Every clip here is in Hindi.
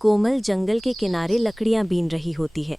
कोमल जंगल के किनारे लकड़ियां बीन रही होती है।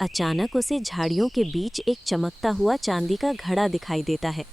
अचानक उसे झाड़ियों के बीच एक चमकता हुआ चांदी का घड़ा दिखाई देता है।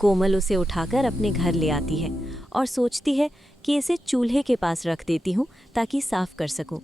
कोमल उसे उठाकर अपने घर ले आती है और सोचती है कि इसे चूल्हे के पास रख देती हूँ ताकि साफ कर सकूं।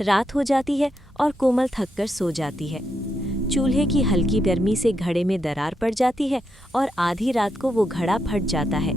रात हो जाती है और कोमल थककर सो जाती है। चूल्हे की हल्की गर्मी से घड़े में दरार पड़ जाती है और आधी रात को वो घड़ा फट जाता है।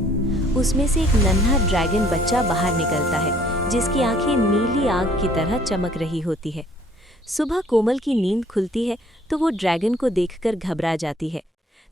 उसमें से एक नन्हा ड्रैगन बच्चा बाहर निकलता है, जिसकी आंखें नीली आग की तरह चमक रही होती है। सुबह कोमल की नींद खुलती है तो वो ड्रैगन को देखकर घबरा जाती है।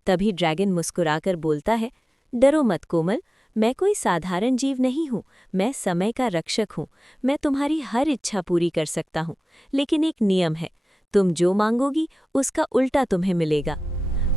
तभी ड्रैगन मुस्कुराकर बोलता है, डरो मत कोमल, मैं कोई साधारण जीव नहीं हूँ, मैं समय का रक्षक हूँ। मैं तुम्हारी हर इच्छा पूरी कर सकता हूँ, लेकिन एक नियम है, तुम जो मांगोगी उसका उल्टा तुम्हें मिलेगा।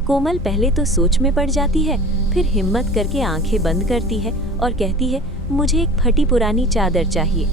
कोमल पहले तो सोच में पड़ जाती है, फिर हिम्मत करके आंखें बंद करती है और कहती है, मुझे एक फटी पुरानी चादर चाहिए।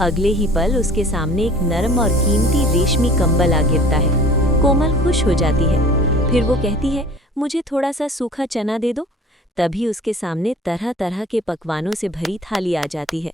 अगले ही पल उसके सामने एक नरम और कीमती रेशमी कंबल आ गिरता है। कोमल खुश हो जाती है। फिर वो कहती है, मुझे थोड़ा सा सूखा चना दे दो। तभी उसके सामने तरह तरह के पकवानों से भरी थाली आ जाती है।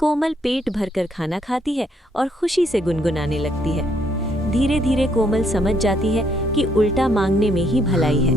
कोमल पेट भरकर खाना खाती है और खुशी से गुनगुनाने लगती है। धीरे धीरे कोमल समझ जाती है कि उल्टा मांगने में ही भलाई है।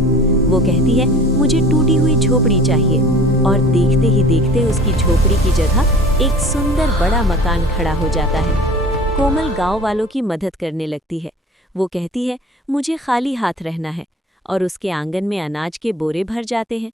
वो कहती है, मुझे टूटी हुई झोपड़ी चाहिए, और देखते ही देखते उसकी झोपड़ी की जगह एक सुंदर बड़ा मकान खड़ा हो जाता है। कोमल गांव वालों की मदद करने लगती है। वो कहती है, मुझे खाली हाथ रहना है, और उसके आंगन में अनाज के बोरे भर जाते हैं।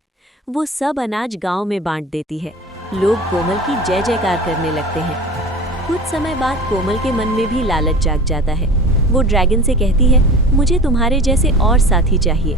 वो सब अनाज गांव में बांट देती है। लोग कोमल की जय जयकार करने लगते हैं। कुछ समय बाद कोमल के मन में भी लालच जाग जाता है। वो ड्रैगन से कहती है, मुझे तुम्हारे जैसे और साथी चाहिए।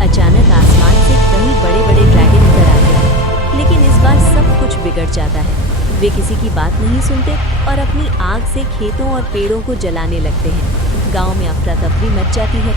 अचानक आसमान से कई बड़े बड़े ड्रैगन उतर आते हैं, लेकिन इस बार सब कुछ बिगड़ जाता है। वे किसी की बात नहीं सुनते और अपनी आग से खेतों और पेड़ों को जलाने लगते हैं। गांव में अफरा तफरी मच जाती है।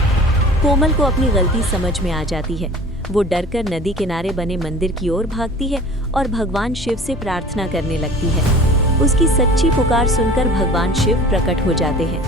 कोमल को अपनी गलती समझ में आ जाती है। वो डरकर नदी किनारे बने मंदिर की ओर भागती है और भगवान शिव से प्रार्थना करने लगती है। उसकी सच्ची पुकार सुनकर भगवान शिव प्रकट हो जाते हैं।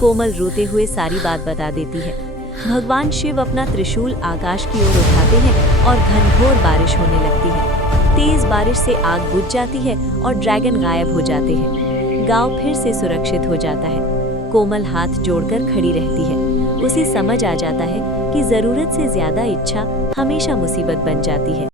कोमल रोते हुए सारी बात बता देती है। भगवान शिव अपना त्रिशूल आकाश की ओर उठाते हैं और घनघोर बारिश होने लगती है। तेज बारिश से आग बुझ जाती है और ड्रैगन गायब हो जाते हैं। गांव फिर से सुरक्षित हो जाता है। कोमल हाथ जोड़कर खड़ी रहती है। उसे समझ आ जाता है कि जरूरत से ज्यादा इच्छा हमेशा मुसीबत बन जाती है।